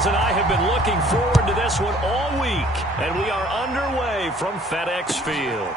Charles and I have been looking forward to this one all week, and we are underway from FedEx Field.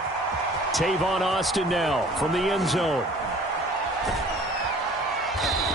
Tavon Austin now from the end zone.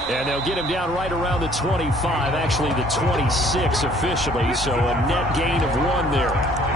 And they'll get him down right around the 25, actually the 26 officially, so a net gain of 1 there.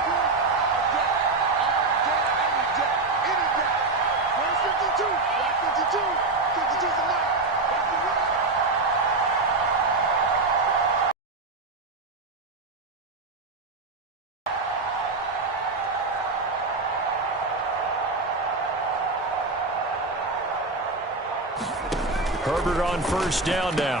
Herbert on first down now.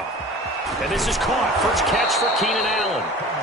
And this is caught. First catch for Keenan Allen.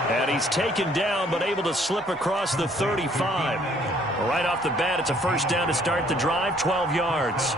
And he's taken down but able to slip across the 35. Right off the bat, it's a first down to start the drive, 12 yards.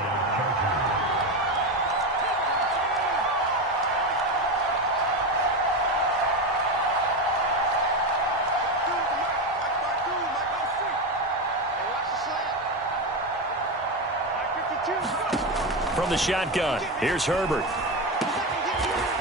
From the shotgun, here's Herbert.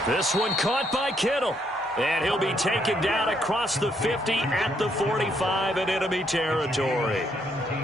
This one caught by Kittle. And he'll be taken down across the 50 at the 45 in enemy territory.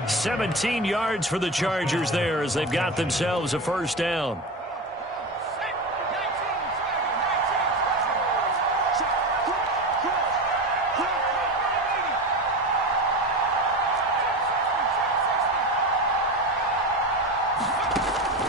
17 yards for the Chargers there as they've got themselves a first down.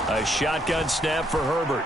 A shotgun snap for Herbert.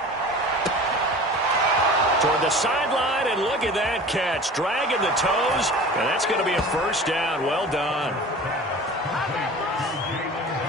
Toward the sideline, and look at that catch. Dragging the toes, and that's going to be a first down. Well done.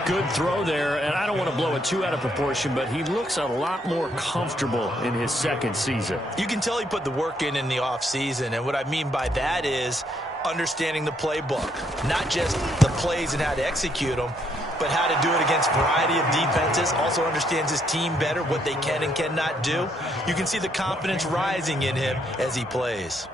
Good throw there, and I don't want to blow it too out of proportion, but he looks a lot more comfortable in his second season. You can tell he put the work in the offseason, and what I mean by that is understanding the playbook. Not just the plays and how to execute them, but how to do it against a variety of defenses. Also understands his team better, what they can and cannot do. You can see the confidence rising in him as he plays.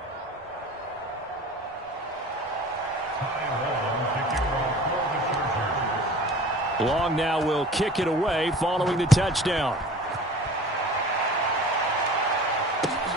Long now will kick it away following the touchdown.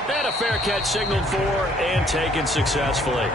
And a fair catch signaled for and taken successfully.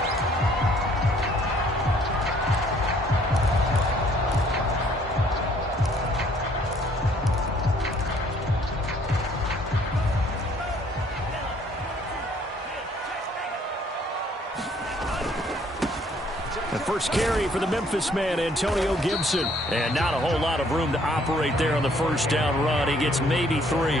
First carry for the Memphis man, Antonio Gibson. And not a whole lot of room to operate there on the first down run. He gets maybe 3.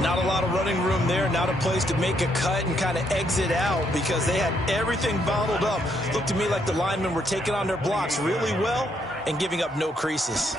Not a lot of running room there. Not a place to make a cut and kind of exit out because they had everything bottled up. Looked to me like the linemen were taking on their blocks really well and giving up no creases.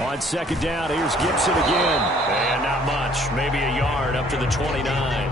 On second down, here's Gibson again. And not much. Maybe a yard up to the 29.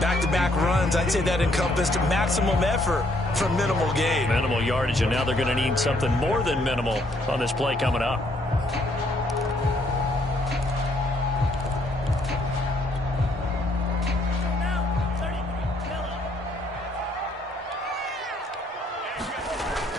Back-to-back runs, I'd say that encompassed maximum effort for minimal gain. Minimal yardage, and now they're going to need something more than minimal on this play coming up.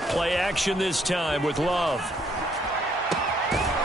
Play action this time with Love.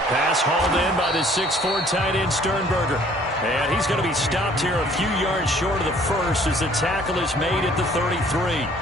Pass hauled in by the 6'4" tight end Sternberger. And he's going to be stopped here a few yards short of the first as the tackle is made at the 33.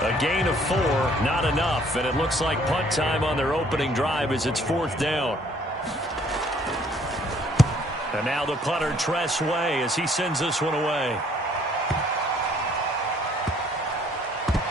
A gain of 4, not enough. And it looks like punt time on their opening drive as it's 4th down. And now the punter, Tress Way, as he sends this one away.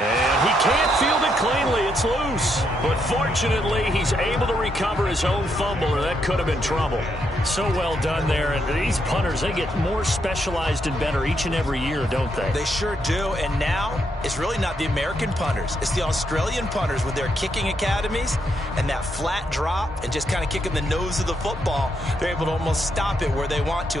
And he can't field it cleanly. It's loose. But fortunately, he's able to recover his own fumble, or that could have been trouble. So well done there. And these punters, they get more specialized and better each and every year, don't they? They sure do. And now, it's really not the American punters. It's the Australian punters with their kicking academies and that flat drop and just kind of kicking the nose of the football. They're able to almost stop it where they want to,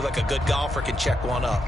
like a good golfer can check one up.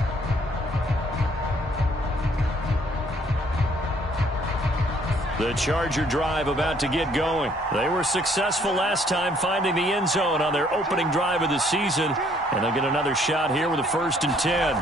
The Charger drive about to get going. They were successful last time finding the end zone on their opening drive of the season. And they'll get another shot here with a 1st and 10.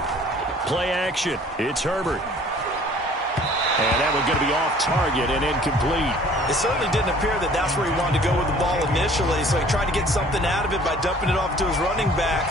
Play action. It's Herbert. And that one's going to be off target and incomplete. It certainly didn't appear that that's where he wanted to go with the ball initially, so he tried to get something out of it by dumping it off to his running back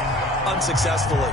unsuccessfully.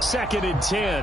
Second and 10.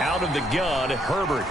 Out of the gun, Herbert.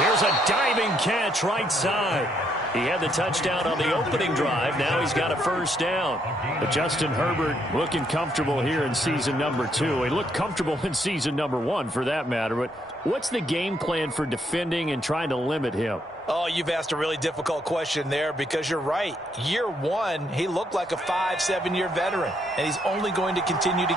Here's a diving catch right side. He had the touchdown on the opening drive. Now he's got a 1st down. But Justin Herbert looking comfortable here in season number 2. He looked comfortable in season number 1 for that matter. But what's the game plan for defending and trying to limit him? Oh, you've asked a really difficult question there because you're right. Year 1, he looked like a 5-7-year veteran, and he's only going to continue to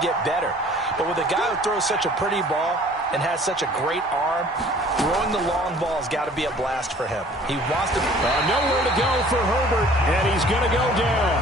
get better. But with a guy who throws such a pretty ball and has such a great arm, throwing the long ball has got to be a blast for him. He wants to... nowhere to go for Herbert, and he's going to go down.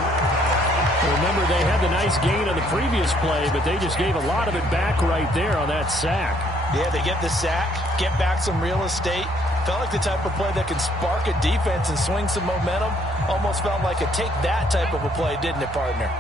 Remember, they had the nice gain on the previous play, but they just gave a lot of it back right there on that sack. Yeah, they get the sack, get back some real estate. Felt like the type of play that can spark a defense and swing some momentum. Almost felt like a take-that type of a play, didn't it, partner?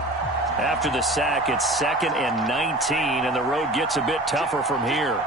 After the sack, it's 2nd and 19, and the road gets a bit tougher from here.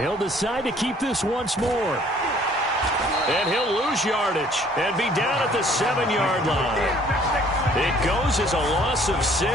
He'll decide to keep this once more. And he'll lose yardage and be down at the 7-yard line. It goes as a loss of 6.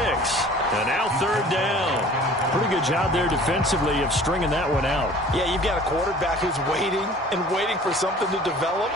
And now 3rd down. Pretty good job there defensively of stringing that one out. Yeah, you've got a quarterback who's waiting and waiting for something to develop,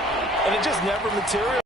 and it just never materialized.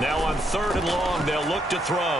Now on 3rd and long, they'll look to throw.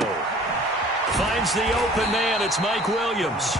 Finds the open man. It's Mike Williams.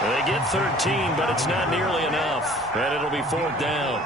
They get 13, but it's not nearly enough. And it'll be 4th down.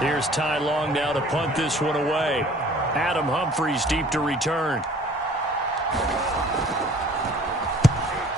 Here's Ty Long now to punt this one away. Adam Humphries deep to return.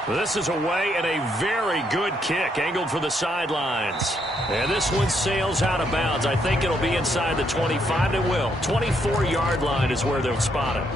This is away and a very good kick angled for the sidelines. And this one sails out of bounds. I think it'll be inside the 25. It will. 24-yard line is where they'll spot it.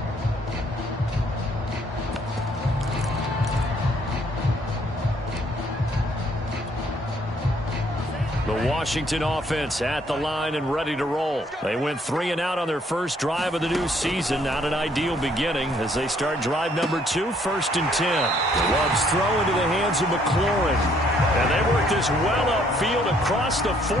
The Washington offense at the line and ready to roll. They went 3 and out on their first drive of the new season. Not an ideal beginning as they start drive number 2, 1st and 10. The Loves throw into the hands of McLaurin. And they work this well upfield across the 45.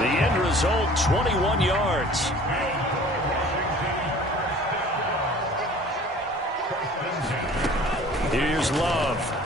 The end result, 21 yards. Here's Love.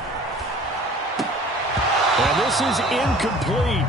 And this is incomplete.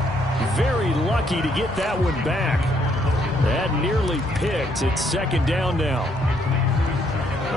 Very lucky to get that one back. That nearly picked. It's 2nd down now.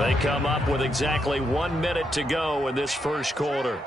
They come up with exactly 1 minute to go in this first quarter.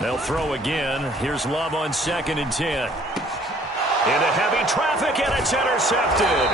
They'll throw again. Here's Love on 2nd and 10. Into heavy traffic, and it's intercepted.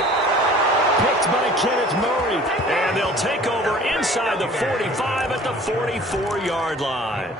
Picked by Kenneth Murray. And they'll take over inside the 45 at the 44-yard line.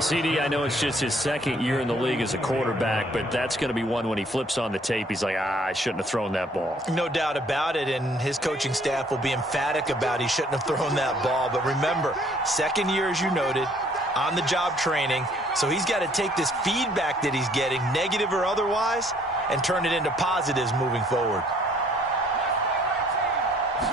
CD, I know it's just his 2nd year in the league as a quarterback, but that's going to be one when he flips on the tape, he's like, I shouldn't have thrown that ball. No doubt about it, and his coaching staff will be emphatic about he shouldn't have thrown that ball. But remember, 2nd year, as you noted, on-the-job training, so he's got to take this feedback that he's getting, negative or otherwise, and turn it into positives moving forward.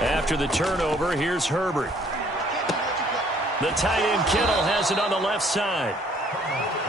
After the turnover, here's Herbert. The tight end Kittle has it on the left side.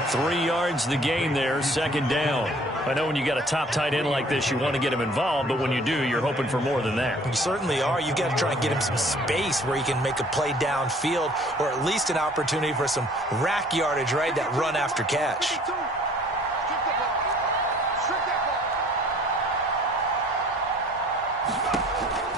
3 yards the gain there, second down. I know when you got a top tight end like this, you want to get him involved, but when you do, you're hoping for more than that. You certainly are. You got to try and get him some space where he can make a play downfield, or at least an opportunity for some rack yardage, right? That run after catch.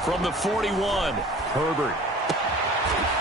From the 41, Herbert.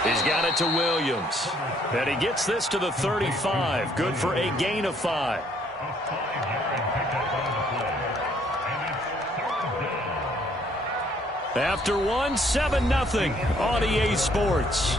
He's got it to Williams. And he gets this to the 35. Good for a gain of 5. After one, 7-0 on EA Sports.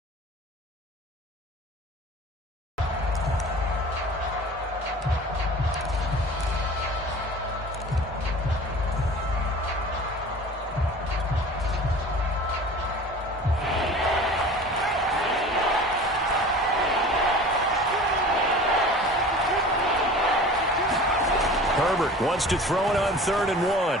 Herbert wants to throw it on 3rd and 1.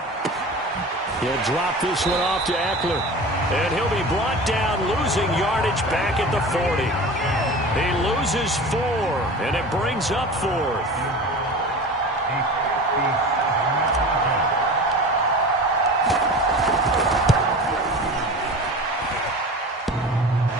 He'll drop this one off to Eckler. And he'll be brought down, losing yardage back at the 40. He loses 4, and it brings up 4th.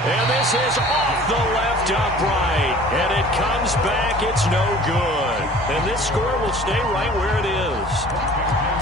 And this is off the left upright. And it comes back. It's no good. And this score will stay right where it is.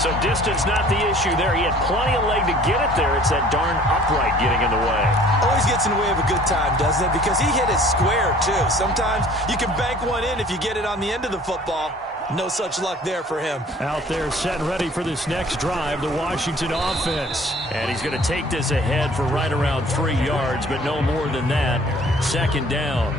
So distance not the issue there. He had plenty of leg to get it there. It's that darn upright getting in the way. Always gets in the way of a good time, doesn't it? Because he hit it square, too. Sometimes you can bank one in if you get it on the end of the football. No such luck there for him. Out there set ready for this next drive, the Washington offense. And he's going to take this ahead for right around 3 yards, but no more than that. Second down.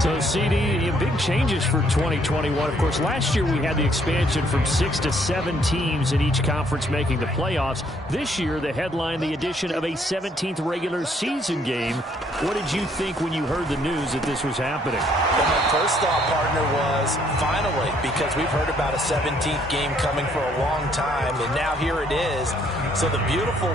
So, CD, big changes for 2021. Of course, last year we had the expansion from 6 to 7 teams in each conference making the playoffs. This year, the headline, the addition of a 17th regular season game. What did you think when you heard the news that this was happening? Well, my first thought, partner, was finally, because we've heard about a 17th game coming for a long time, and now here it is. So the beautiful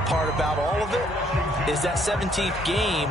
part about all of it is that 17th game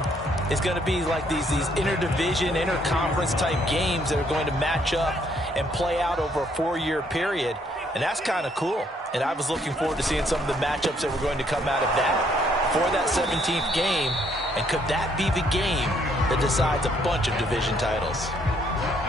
is going to be like these interdivision, interconference type games that are going to match up and play out over a 4-year period. And that's kind of cool. And I was looking forward to seeing some of the matchups that were going to come out of that for that 17th game. And could that be the game that decides a bunch of division titles?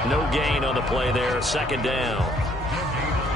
No gain on the play there, second down.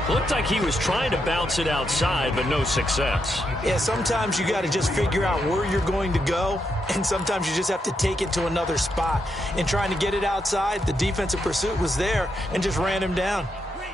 Looked like he was trying to bounce it outside, but no success. Yeah, sometimes you got to just figure out where you're going to go, and sometimes you just have to take it to another spot. In trying to get it outside, the defensive pursuit was there and just ran him down.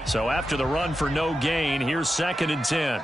So after the run for no gain, here's 2nd and 10.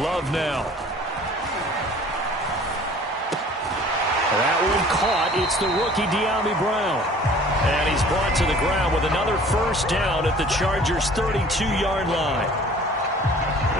Love now. That one caught. It's the rookie De'Ami Brown. And he's brought to the ground with another first down at the Chargers' 32-yard line.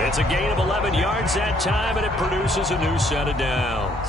It's a gain of 11 yards that time, and it produces a new set of downs.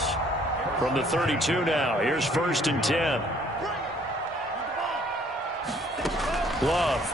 From the 32 now, here's 1st and 10. Love.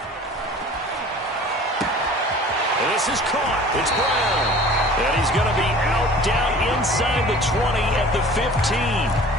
This is caught. It's Brown. And he's going to be out down inside the 20 at the 15.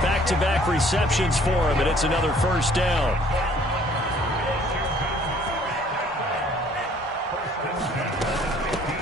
Back-to-back receptions for him, and it's another first down.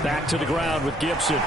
Back to the ground with Gibson.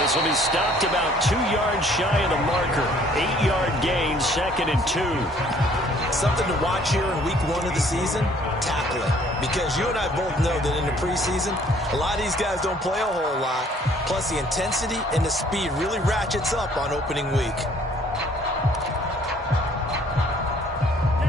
This will be stopped about 2 yards shy of the marker. 8-yard gain, 2nd and 2. Something to watch here in week 1 of the season, tackling. Because you and I both know that in the preseason, a lot of these guys don't play a whole lot. Plus, the intensity and the speed really ratchets up on opening week.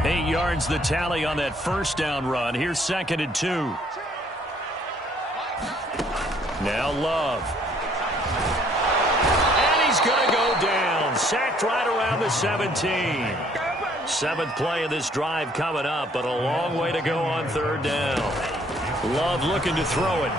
8 yards the tally on that first down run. Here's 2nd and 2. Now Love. And he's going to go down. Sacked right around the 17. 7th play of this drive coming up, but a long way to go on 3rd down. Love looking to throw it.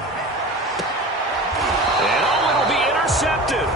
And it'll be intercepted.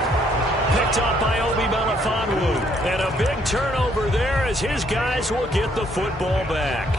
Picked up by Obi Melifonwu. And a big turnover there as his guys will get the football back.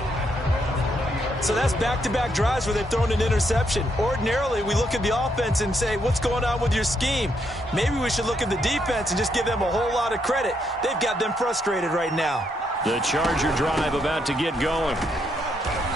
So that's back-to-back drives where they've thrown an interception. Ordinarily, we look at the offense and say, what's going on with your scheme? Maybe we should look at the defense and just give them a whole lot of credit. They've got them frustrated right now. The Charger drive about to get going.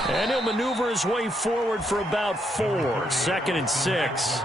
And he'll maneuver his way forward for about 4. 2nd and 6.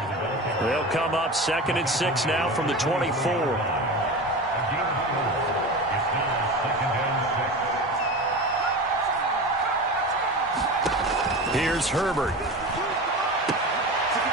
They'll come up 2nd and 6 now from the 24. Here's Herbert.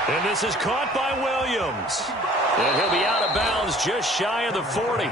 And this is caught by Williams. And he'll be out of bounds just shy of the 40.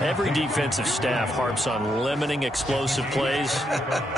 Every defensive staff harps on limiting explosive plays.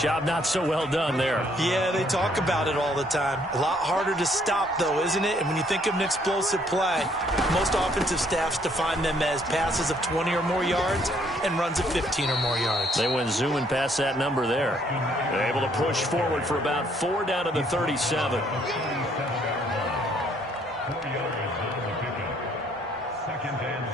Job not so well done there. Yeah, they talk about it all the time. A lot harder to stop, though, isn't it? And when you think of an explosive play, most offensive staffs define them as passes of 20 or more yards and runs of 15 or more yards. They went zooming past that number there. They're able to push forward for about 4 down to the 37.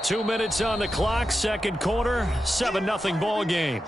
2 minutes on the clock, second quarter, 7-0 ball game.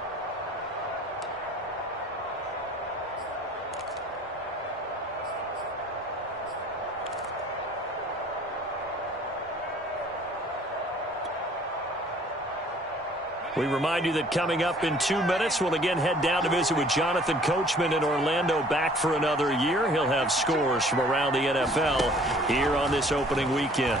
We remind you that coming up in 2 minutes, we'll again head down to visit with Jonathan Coachman in Orlando, back for another year. He'll have scores from around the NFL here on this opening weekend.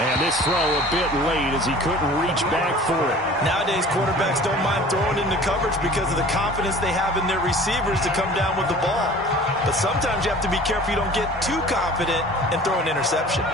And this throw a bit late as he couldn't reach back for it. Nowadays, quarterbacks don't mind throwing into coverage because of the confidence they have in their receivers to come down with the ball. But sometimes you have to be careful you don't get too confident and throw an interception.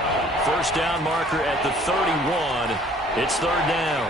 First down marker at the 31. It's 3rd down.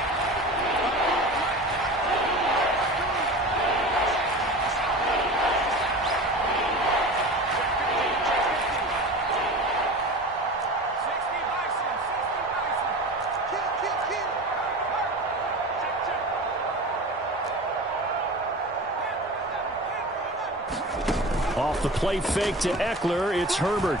Off the play fake to Eckler, it's Herbert.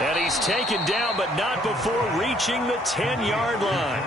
And he's taken down, but not before reaching the 10-yard line.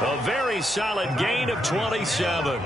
A very solid gain of 27.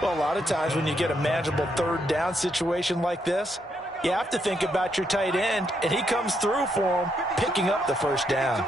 Well, a lot of times when you get a manageable 3rd down situation like this, you have to think about your tight end, and he comes through for him, picking up the 1st down.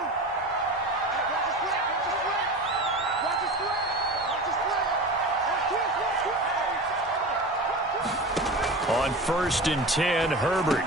On 1st and 10, Herbert.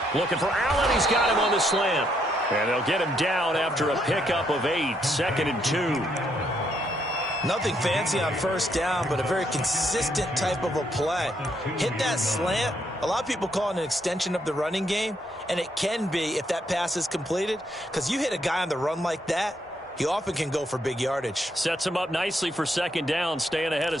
Looking for Allen. He's got him on the slant. And they'll get him down after a pickup of 8. 2nd and 2. Nothing fancy on 1st down, but a very consistent type of a play. Hit that slant. A lot of people call it an extension of the running game, and it can be if that pass is completed, because you hit a guy on the run like that, he often can go for big yardage. Sets him up nicely for 2nd down, staying ahead of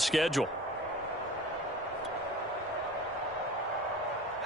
schedule.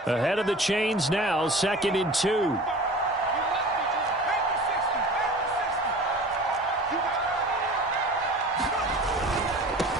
Ahead of the chains now, 2nd and 2.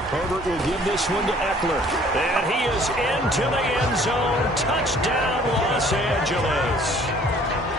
Herbert will give this one to Eckler. And he is into the end zone. Touchdown, Los Angeles.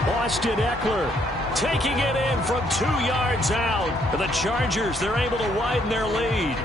Austin Eckler taking it in from 2 yards out. The Chargers, they're able to widen their lead.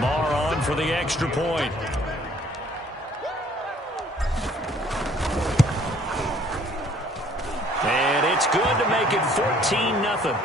Marr on for the extra point. And it's good to make it 14-0.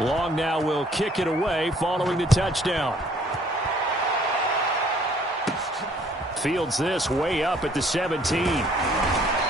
Long now will kick it away following the touchdown. Fields this way up at the 17.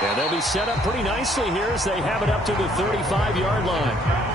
And they'll be set up pretty nicely here as they have it up to the 35-yard line.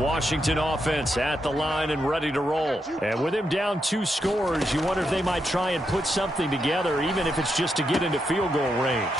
Washington offense at the line and ready to roll. And with him down 2 scores, you wonder if they might try and put something together, even if it's just to get into field goal range.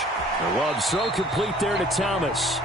The Love's throw complete there to Thomas.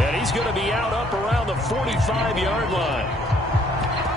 And he's going to be out up around the 45-yard line.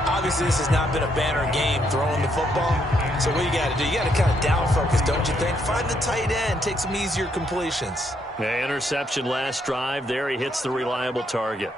Obviously, this has not been a banner game throwing the football. So what you got to do, you got to kind of down focus, don't you think? Find the tight end, take some easier completions. Yeah, interception last drive. There he hits the reliable target.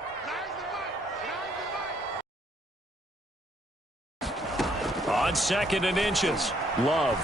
On 2nd and inches, Love.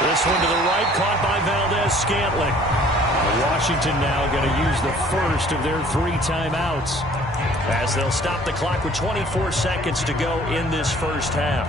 This one to the right, caught by Valdez-Scantling. Washington now going to use the first of their 3 timeouts, as they'll stop the clock with 24 seconds to go in this first half.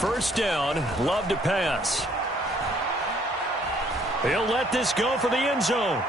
First down, Love to pass. He'll let this go for the end zone.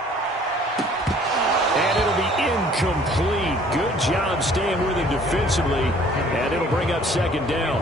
And it'll be incomplete. Good job staying with him defensively. And it'll bring up 2nd down.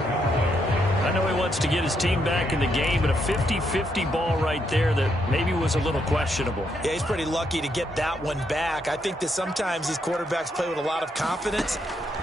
I know he wants to get his team back in the game, but a 50-50 ball right there that maybe was a little questionable. Yeah, he's pretty lucky to get that one back. I think that sometimes these quarterbacks play with a lot of confidence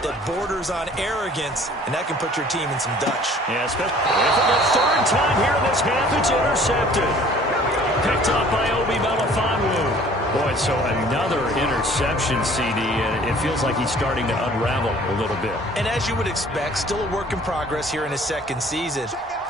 that borders on arrogance, and that can put your team in some Dutch. Yeah, especially for the 3rd time here in this half, it's intercepted. Picked up by Obi Melifonwu. Boy, so another interception, CD, and it feels like he's starting to unravel a little bit. And as you would expect, still a work in progress here in his 2nd season.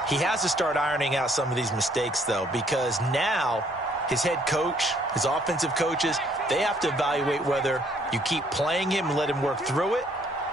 He has to start ironing out some of these mistakes, though, because now his head coach, his offensive coaches, they have to evaluate whether you keep playing him and let him work through it,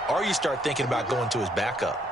or you start thinking about going to his backup.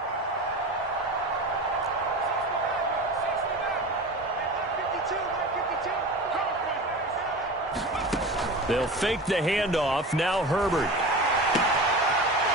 They'll fake the handoff. Now Herbert.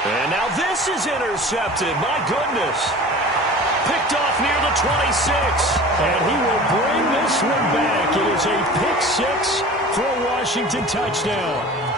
And now this is intercepted. My goodness. Picked off near the 26. And he will bring this one back. It is a pick-6 for a Washington touchdown.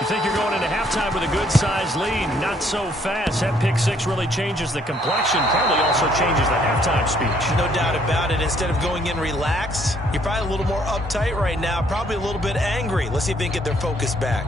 You think you're going into halftime with a good-sized lead. Not so fast. That pick-6 really changes the complexion. Probably also changes the halftime speech. No doubt about it. Instead of going in relaxed, you're probably a little more uptight right now. Probably a little bit angry. Let's see if they can get their focus back.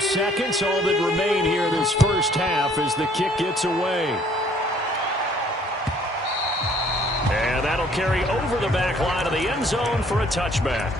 Seconds, all that remain here this first half as the kick gets away. And that'll carry over the back line of the end zone for a touchback.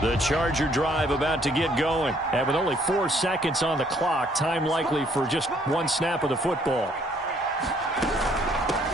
The Charger drive about to get going. And with only 4 seconds on the clock, time likely for just 1 snap of the football.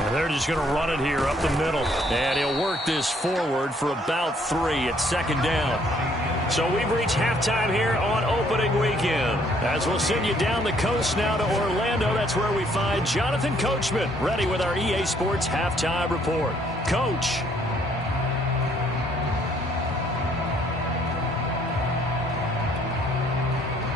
And they're just going to run it here up the middle. And he'll work this forward for about 3 at 2nd down. So we've reached halftime here on opening weekend. As we'll send you down the coast now to Orlando, that's where we find Jonathan Coachman ready with our EA Sports Halftime Report. Coach.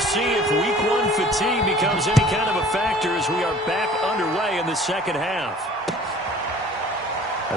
See if week 1 fatigue becomes any kind of a factor as we are back underway in the second half.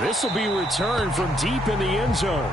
This will be returned from deep in the end zone.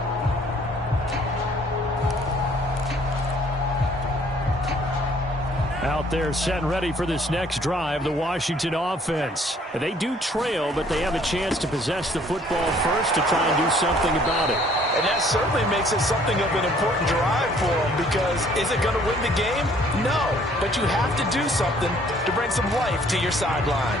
Out there set and ready for this next drive, the Washington offense. They do trail, but they have a chance to possess the football first to try and do something about it. And that certainly makes it something of an important drive for them, because is it going to win the game? No, but you have to do something to bring some life to your sideline.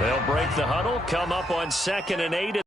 They'll break the huddle, come up on 2nd and 8.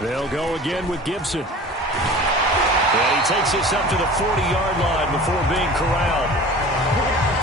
They'll go again with Gibson. And he takes this up to the 40-yard line before being corralled.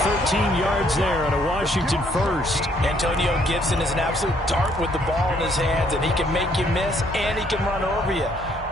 13 15 yards there and a Washington first. Antonio Gibson is an absolute dart with the ball in his hands, and he can make you miss, and he can run over you.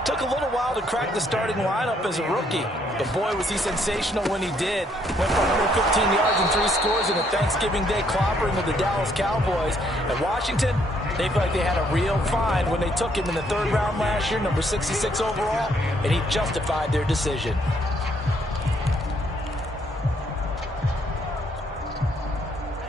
Took a little while to crack the starting lineup as a rookie, but boy, was he sensational when he did. Went for 115 yards and 3 scores in a Thanksgiving Day clobbering of the Dallas Cowboys. At Washington, they feel like they had a real find when they took him in the 3rd round last year, number 66 overall, and he justified their decision.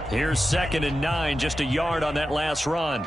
Here's 2nd and 9, just a yard on that last run.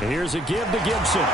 Here's a give to Gibson.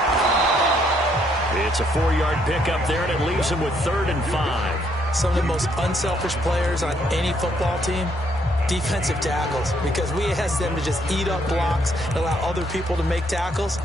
It's a 4-yard pickup there, and it leaves him with 3rd and 5. Some of the most unselfish players on any football team, defensive tackles, because we ask them to just eat up blocks and allow other people to make tackles.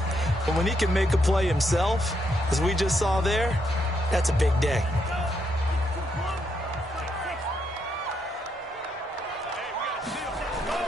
But when he can make a play himself, as we just saw there, that's a big day.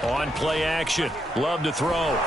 On play action, Love to throw.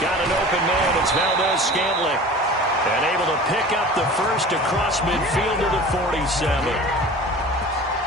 Got an open man, it's Valdez-Scantling. And able to pick up the first across midfield to the 47.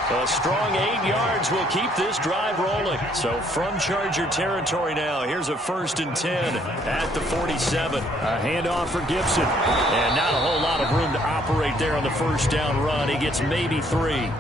A strong 8 yards will keep this drive rolling. So from Charger territory now, here's a 1st and 10 at the 47. A handoff for Gibson. And not a whole lot of room to operate there on the 1st down run. He gets maybe 3.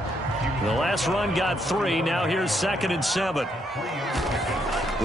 The last run got 3. Now here's 2nd and 7.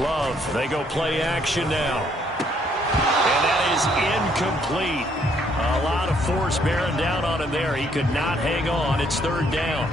Love, they go play action now. And that is incomplete. A lot of force bearing down on him there. He could not hang on. It's 3rd down.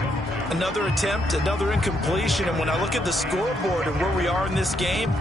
Another attempt, another incompletion. And when I look at the scoreboard and where we are in this game,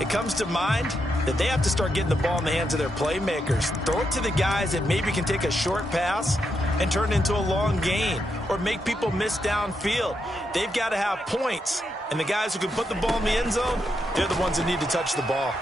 it comes to mind that they have to start getting the ball in the hands of their playmakers. Throw it to the guys that maybe can take a short pass and turn it into a long gain or make people miss downfield. They've got to have points. And the guys who can put the ball in the end zone, they're the ones that need to touch the ball.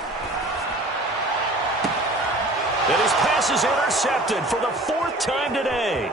And his pass is intercepted for the 4th time today.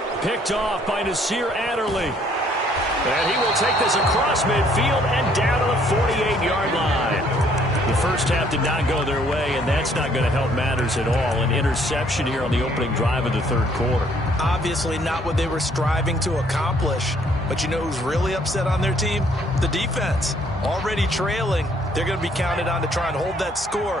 Picked off by Nasir Adderley. And he will take this across midfield and down to the 48-yard line. The first half did not go their way, and that's not going to help matters at all. An interception here on the opening drive of the 3rd quarter. Obviously not what they were striving to accomplish. But you know who's really upset on their team? The defense. Already trailing, they're going to be counted on to try and hold that score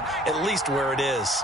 at least where it is.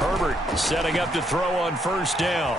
Herbert setting up to throw on 1st down.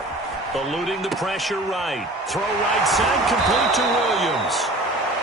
Eluding the pressure right. Throw right side, complete to Williams.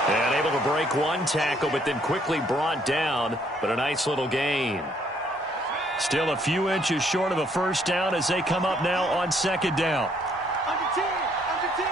And able to break one tackle, but then quickly brought down. But a nice little gain. Still a few inches short of a 1st down as they come up now on 2nd down. Under 10, 10.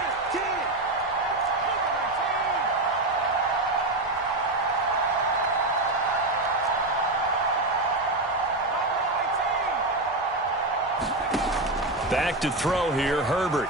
Back to throw here, Herbert.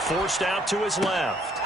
Forced out to his left.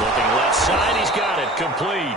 Looking left side, he's got it, complete.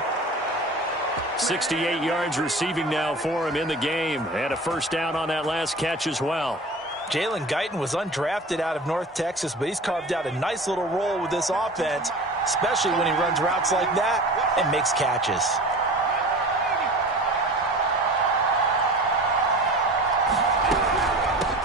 68 yards receiving now for him in the game. And a 1st down on that last catch as well. Jalen Guyton was undrafted out of North Texas, but he's carved out a nice little role with this offense, especially when he runs routes like that and makes catches.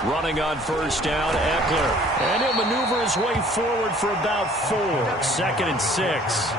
Running on 1st down, Eckler. And he'll maneuver his way forward for about 4. 2nd and 6.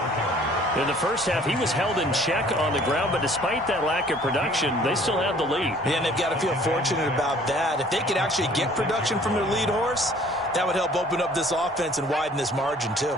In the first half, he was held in check on the ground, but despite that lack of production, they still have the lead. Yeah, and they've got to feel fortunate about that. If they could actually get production from their lead horse, that would help open up this offense and widen this margin, too.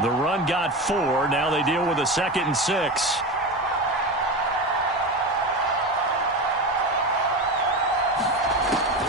The run got 4. Now they deal with a 2nd and 6.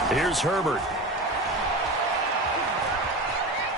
Here's Herbert.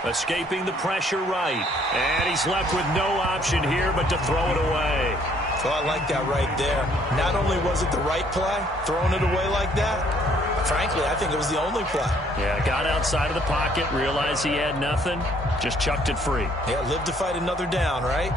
Escaping the pressure right. And he's left with no option here but to throw it away. Well, I like that right there. Not only was it the right play, throwing it away like that, frankly, I think it was the only play. Yeah, got outside of the pocket, realized he had nothing, just chucked it free. Yeah, live to fight another down, right?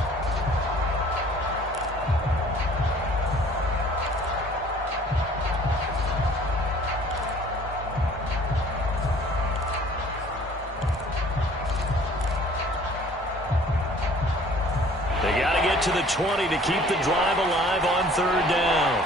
To the 20 to keep the drive alive on 3rd down.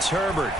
it's Herbert.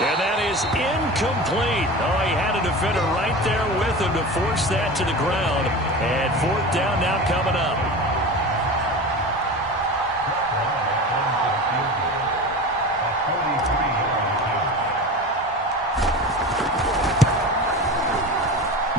And that is incomplete. Oh, he had a defender right there with him to force that to the ground. And fourth down now coming up.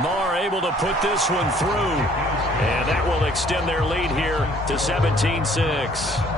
Marr able to put this one through. And that will extend their lead here to 17-6.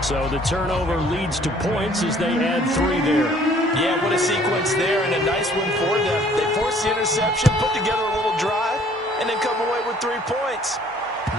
So the turnover leads to points as they add 3 there. Yeah, what a sequence there, and a nice one for them. They force the interception, put together a little drive, and then come away with 3 points.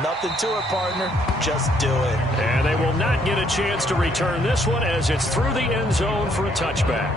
Nothing to it, partner. Just do it. And they will not get a chance to return this one as it's through the end zone for a touchback.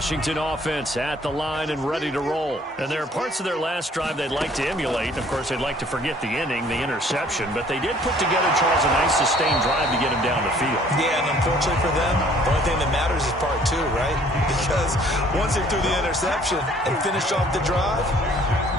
Washington offense at the line and ready to roll. And there are parts of their last drive they'd like to emulate. Of course, they'd like to forget the inning, the interception. But they did put together, Charles, a nice sustained drive to get him down the field. Yeah, and unfortunately for them, the only thing that matters is part 2, right? Because once they threw the interception and finished off the drive,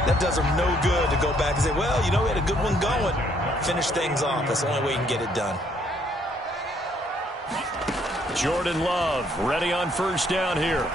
that does them no good to go back and say, well, you know, we had a good one going. Finish things off. That's the only way you can get it done. Jordan Love ready on first down here.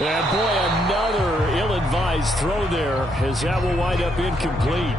And boy, another ill-advised throw there as that will wind up incomplete.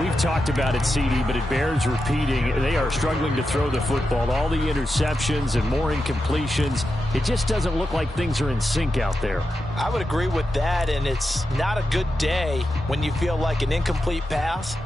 We've talked about it, CD, but it bears repeating. They are struggling to throw the football. All the interceptions and more incompletions. It just doesn't look like things are in sync out there. I would agree with that, and it's not a good day when you feel like an incomplete pass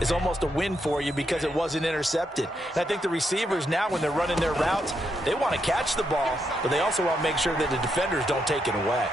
is almost a win for you because it wasn't intercepted. And I think the receivers now, when they're running their routes, they want to catch the ball, but they also want to make sure that the defenders don't take it away.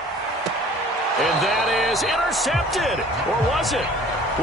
And that is intercepted. Or was it?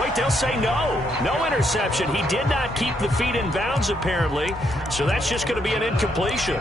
Wait, they'll say no. No interception. He did not keep the feet in bounds, apparently. So that's just going to be an incompletion.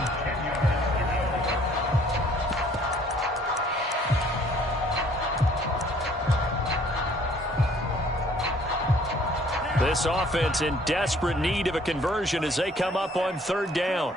This offense in desperate need of a conversion as they come up on third down.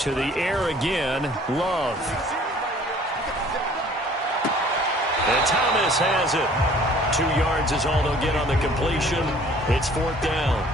To the air again, Love. And Thomas has it. 2 yards is all they'll get on the completion. It's fourth down.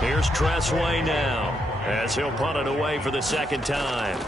Here's Tressway now as he'll punt it away for the second time.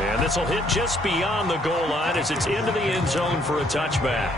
And this will hit just beyond the goal line as it's into the end zone for a touchback.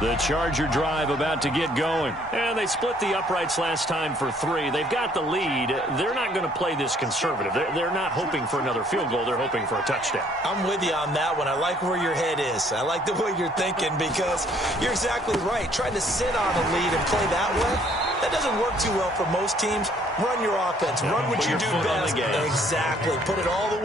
The Charger drive about to get going. And they split the uprights last time for 3. They've got the lead. They're not going to play this conservative. They're not hoping for another field goal. They're hoping for a touchdown. I'm with you on that one. I like where your head is. I like the way you're thinking because you're exactly right. Trying to sit on a lead and play that way, that doesn't work too well for most teams. Run your offense. Run what you do best. Exactly. Put it all the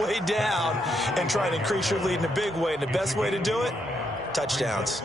way down and try and increase your lead in a big way. And the best way to do it, touchdowns.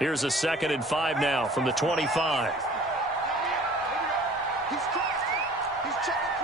Here's a 2nd and 5 now from the 25. He's crossing. He's checking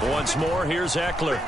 through. Once more, here's Eckler.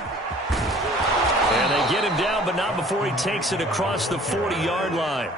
And they get him down, but not before he takes it across the 40-yard line.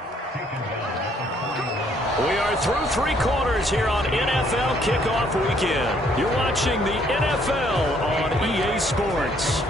We are through 3 quarters here on NFL Kickoff Weekend. You're watching the NFL on EA Sports.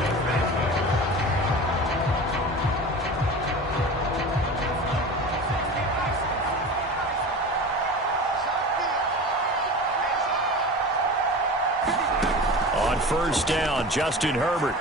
On first down, Justin Herbert.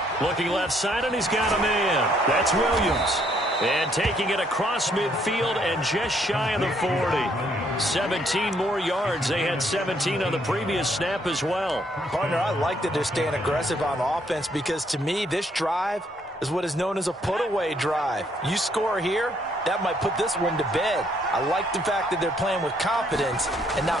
Looking left side, and he's got a man. That's Williams. And taking it across midfield and just shy of the 40. 17 more yards. They had 17 on the previous snap as well. Partner, I like that they're staying aggressive on offense because to me, this drive is what is known as a put-away drive. You score here, that might put this one to bed. I like the fact that they're playing with confidence and not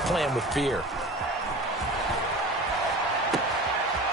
playing with fear.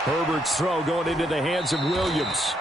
Herbert's throw going into the hands of Williams.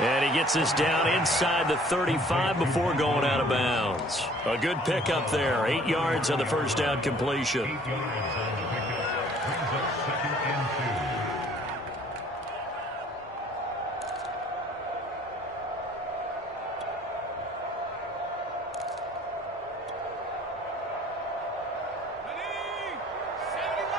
And he gets this down inside the 35 before going out of bounds. A good pickup there. 8 yards on the first down completion.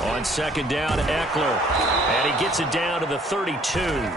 On second down, Eckler. And he gets it down to the 32.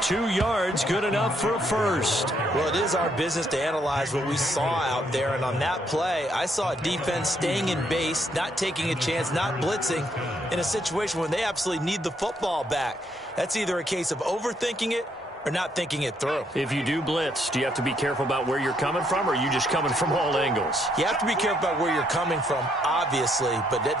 2 yards, good enough for a first. Well, it is our business to analyze what we saw out there. And on that play, I saw a defense staying in base, not taking a chance, not blitzing in a situation when they absolutely need the football back. That's either a case of overthinking it or not thinking it through. If you do blitz, do you have to be careful about where you're coming from, or are you just coming from all angles? You have to be careful about where you're coming from, obviously, but at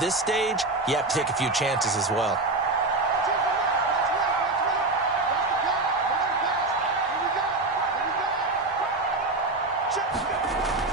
this stage, you have to take a few chances as well.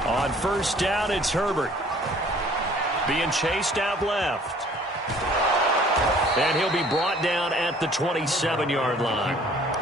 On first down, it's Herbert. Being chased out left. And he'll be brought down at the 27-yard line.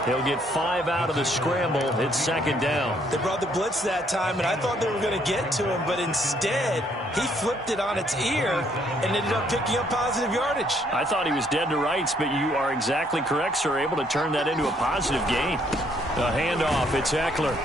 He'll get 5 out of the scramble. It's second down. They brought the blitz that time, and I thought they were going to get to him, but instead, he flipped it on its ear and ended up picking up positive yardage. I thought he was dead to rights, but you are exactly correct, sir. Able to turn that into a positive gain. A handoff. It's Eckler.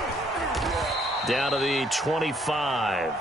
Down to the 25.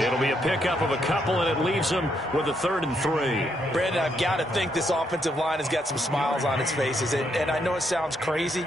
It'll be a pickup of a couple, and it leaves them with a 3rd and 3. Brandon, I've got to think this offensive line has got some smiles on its faces. And I know it sounds crazy,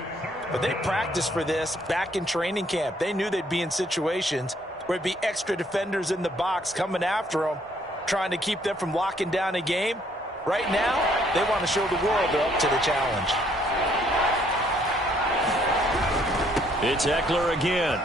but they practiced for this back in training camp. They knew they'd be in situations where it'd be extra defenders in the box coming after them, trying to keep them from locking down a game. Right now, they want to show the world they're up to the challenge. It's Eckler again.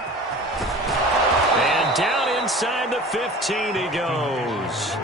And down inside the 15 he goes.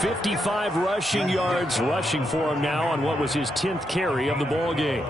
55 rushing yards rushing for him now on what was his 10th carry of the ball game.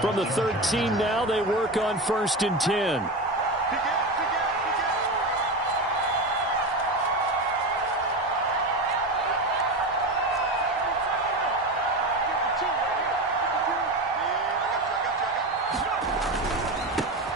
From the 13 now, they work on 1st and 10.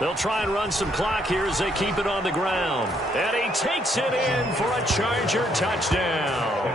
They'll try and run some clock here as they keep it on the ground. And he takes it in for a Charger touchdown.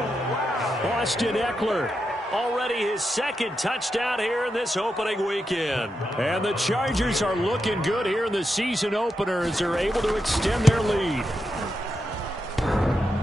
Austin Eckler, already his 2nd touchdown here in this opening weekend. And the Chargers are looking good here in the season opener as they're able to extend their lead.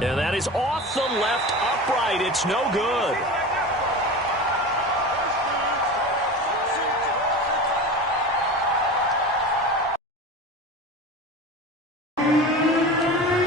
And that is off the left upright. It's no good.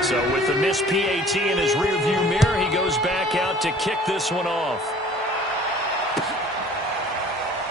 So with the missed PAT in his rearview mirror, he goes back out to kick this one off.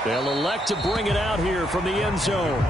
They'll elect to bring it out here from the end zone.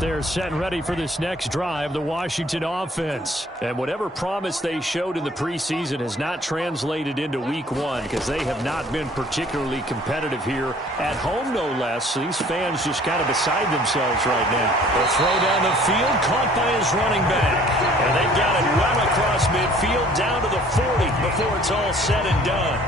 They're set and ready for this next drive, the Washington offense. And whatever promise they showed in the preseason has not translated into week 1 because they have not been particularly competitive here at home, no less. These fans just kind of beside themselves right now. The throw down the field, caught by his running back. And they've got it well across midfield down to the 40 before it's all said and done.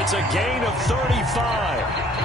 It's a gain of 35.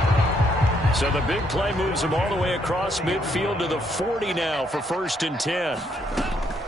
So the big play moves him all the way across midfield to the 40 now for 1st and 10.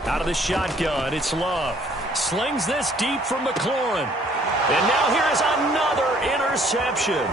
Out of the shotgun, it's Love. Slings this deep from McLaurin. And now here is another interception.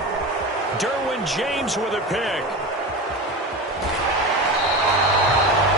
Derwin James with a pick.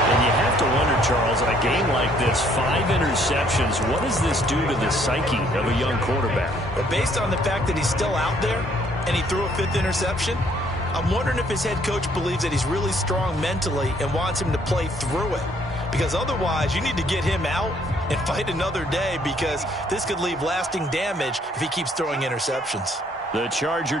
And you have to wonder, Charles, a game like this, 5 interceptions, what does this do to the psyche of a young quarterback? Well, based on the fact that he's still out there and he threw a 5th interception, I'm wondering if his head coach believes that he's really strong mentally and wants him to play through it. Because otherwise, you need to get him out and fight another day, because this could leave lasting damage if he keeps throwing interceptions. The Charger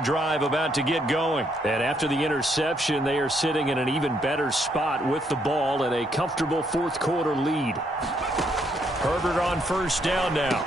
drive about to get going. And after the interception, they are sitting in an even better spot with the ball and a comfortable fourth-quarter lead. Herbert on first down now.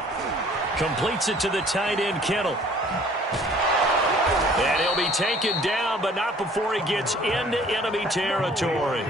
Completes it to the tight end, Kittle. And he'll be taken down, but not before he gets into enemy territory.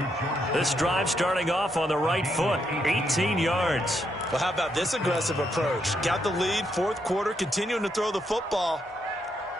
This drive starting off on the right foot, 18 yards. Well, how about this aggressive approach? Got the lead, fourth quarter, continuing to throw the football.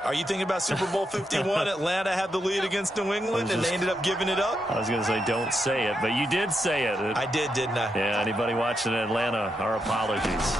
Are you thinking about Super Bowl 51? Atlanta had the lead against New England, and they ended up giving it up? I was going to say don't say it, but you did say it. I did, didn't I? Yeah, anybody watching Atlanta, our apologies.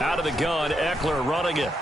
Out of the gun, Eckler running it.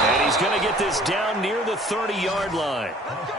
And he's going to get this down near the 30-yard line.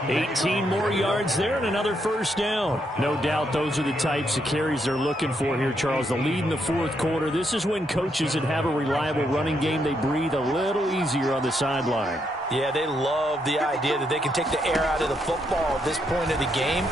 18 more yards there and another first down. No doubt those are the types of carries they're looking for here, Charles. The lead in the fourth quarter. This is when coaches that have a reliable running game, they breathe a little easier on the sideline. Yeah, they love the idea that they can take the air out of the football at this point of the game.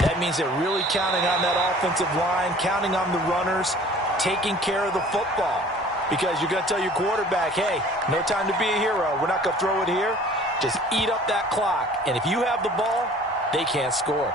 That means they're really counting on that offensive line, counting on the runners, taking care of the football. Because you're going to tell your quarterback, hey, no time to be a hero. We're not going to throw it here. Just eat up that clock. And if you have the ball, they can't score.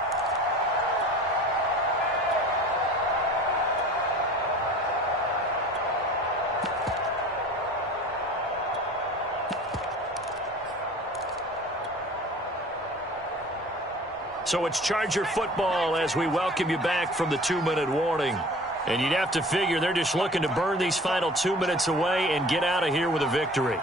So it's Charger football as we welcome you back from the 2-minute warning. And you'd have to figure they're just looking to burn these final 2 minutes away and get out of here with a victory.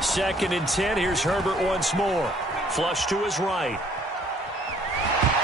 2nd and 10. Here's Herbert once more. Flush to his right.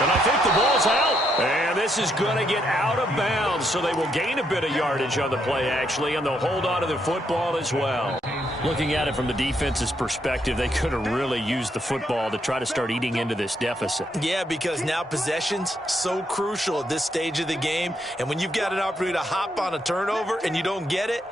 And I think the ball's out. And this is going to get out of bounds, so they will gain a bit of yardage on the play, actually, and they'll hold on to the football as well. Looking at it from the defense's perspective, they could have really used the football to try to start eating into this deficit. Yeah, because now possession's so crucial at this stage of the game. And when you've got an opportunity to hop on a turnover and you don't get it,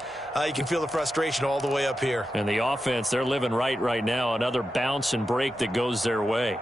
you can feel the frustration all the way up here. And the offense, they're living right now. Another bounce and break that goes their way.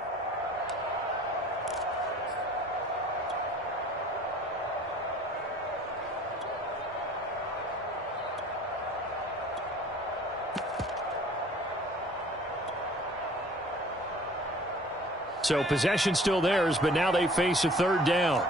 So possession still theirs, but now they face a third down.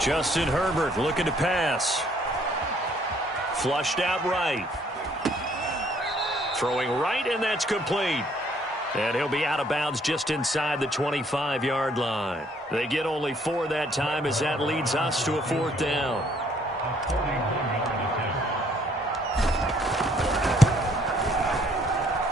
Justin Herbert looking to pass. Flushed out right. Throwing right, and that's complete. And he'll be out of bounds just inside the 25-yard line. They get only 4 that time as that leads us to a 4th down.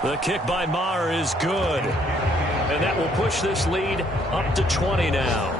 The kick by Maher is good. And that will push this lead up to 20 now.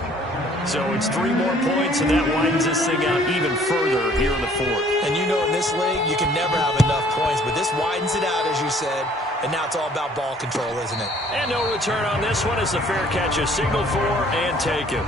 So it's 3 more points, and that widens this thing out even further here in the 4th. And you know in this league, you can never have enough points, but this widens it out, as you said, and now it's all about ball control, isn't it? And no return on this one as the fair catch is signaled for and taken.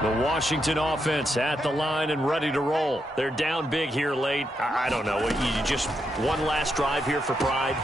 The Washington offense at the line and ready to roll. They're down big here late. I don't know. You just one last drive here for pride?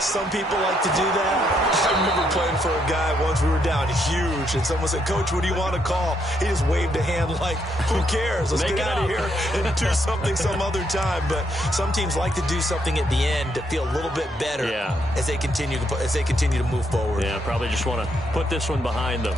Some people like to do that. I remember playing for a guy once. We were down huge, and someone said, "Coach, what do you want to call?" He just waved a hand like, who cares? Let's get out of here and do something some other time. But some teams like to do something at the end to feel a little bit better as they continue to move forward. Yeah, probably just want to put this one behind them.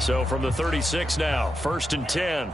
So from the 36 now, 1st and 10.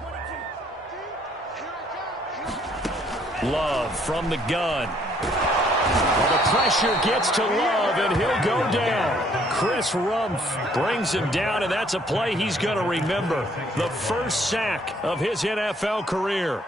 Love from the gun. Well, the pressure gets to Love, and he'll go down. Chris Rumph brings him down, and that's a play he's going to remember. The first sack of his NFL career.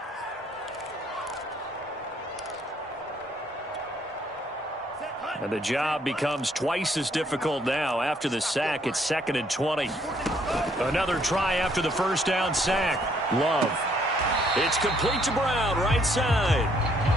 And the job becomes twice as difficult now. After the sack, it's 2nd and 20. Another try after the first down sack. Love. It's complete to Brown, right side.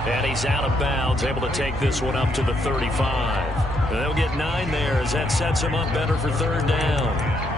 And he's out of bounds, able to take this one up to the 35. And they'll get 9 there as that sets him up better for 3rd down.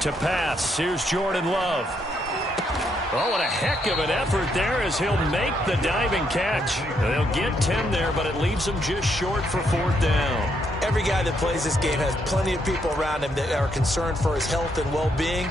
To pass, here's Jordan Love. Oh, what a heck of an effort there as he'll make the diving catch. They'll get 10 there, but it leaves them just short for 4th down. Every guy that plays this game has plenty of people around him that are concerned for his health and well-being.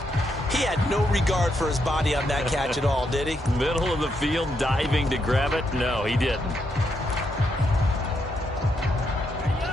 He had no regard for his body on that catch at all, did he? Middle of the field, diving to grab it? No, he didn't.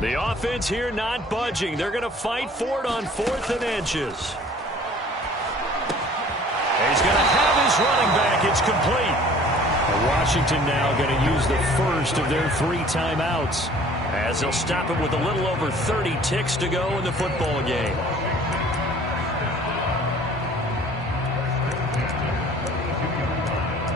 The offense here not budging. They're going to fight for it on 4th and inches. He's going to have his running back. It's complete. And Washington now going to use the first of their 3 timeouts as they'll stop it with a little over 30 ticks to go in the football game.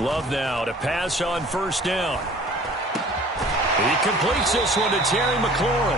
Love now to pass on 1st down. He completes this one to Terry McLaurin.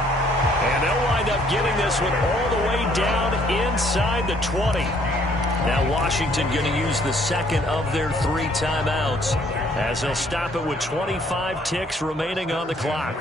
And they'll wind up getting this one all the way down inside the 20. Now Washington going to use the 2nd of their 3 timeouts as they'll stop it with 25 ticks remaining on the clock.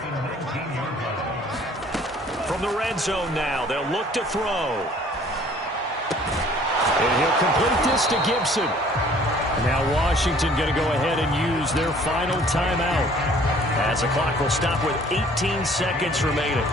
From the red zone now, they'll look to throw. And he'll complete this to Gibson. Now Washington going to go ahead and use their final timeout as the clock will stop with 18 seconds remaining.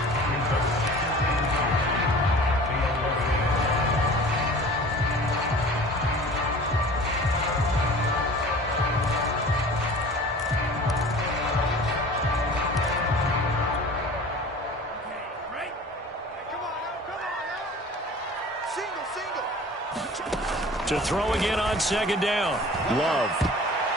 To throw again on 2nd down. Love.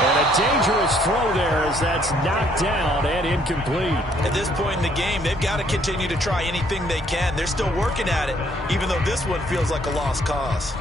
And a dangerous throw there as that's knocked down and incomplete. At this point in the game, they've got to continue to try anything they can. They're still working at it, even though this one feels like a lost cause.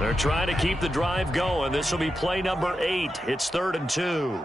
They're trying to keep the drive going. This will be play number 8. It's 3rd and 2.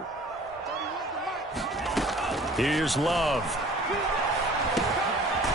Here's Love.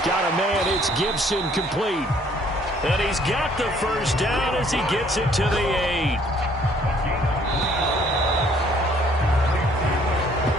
Got a man. It's Gibson complete. And he's got the first down as he gets it to the 8.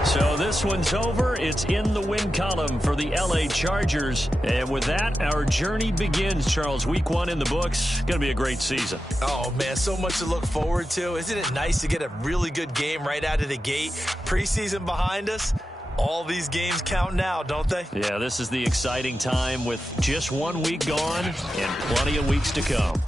So this one's over. It's in the win column for the LA Chargers. And with that, our journey begins, Charles. Week 1 in the books. Going to be a great season. Oh, man, so much to look forward to. Isn't it nice to get a really good game right out of the gate? Preseason behind us. All these games count now, don't they? Yeah, this is the exciting time with just 1 week gone and plenty of weeks to come.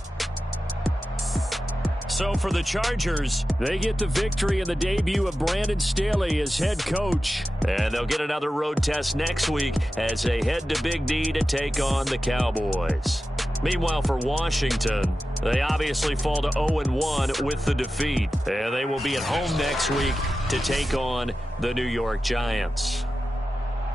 So for the Chargers, they get the victory in the debut of Brandon Staley as head coach. And they'll get another road test next week as they head to Big D to take on the Cowboys. Meanwhile, for Washington, they obviously fall to 0-1 with the defeat. And they will be at home next week to take on the New York Giants.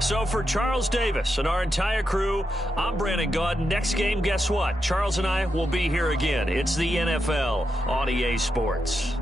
So for Charles Davis and our entire crew, I'm Brandon Gaud. Next game, guess what? Charles and I will be here again. It's the NFL on EA Sports.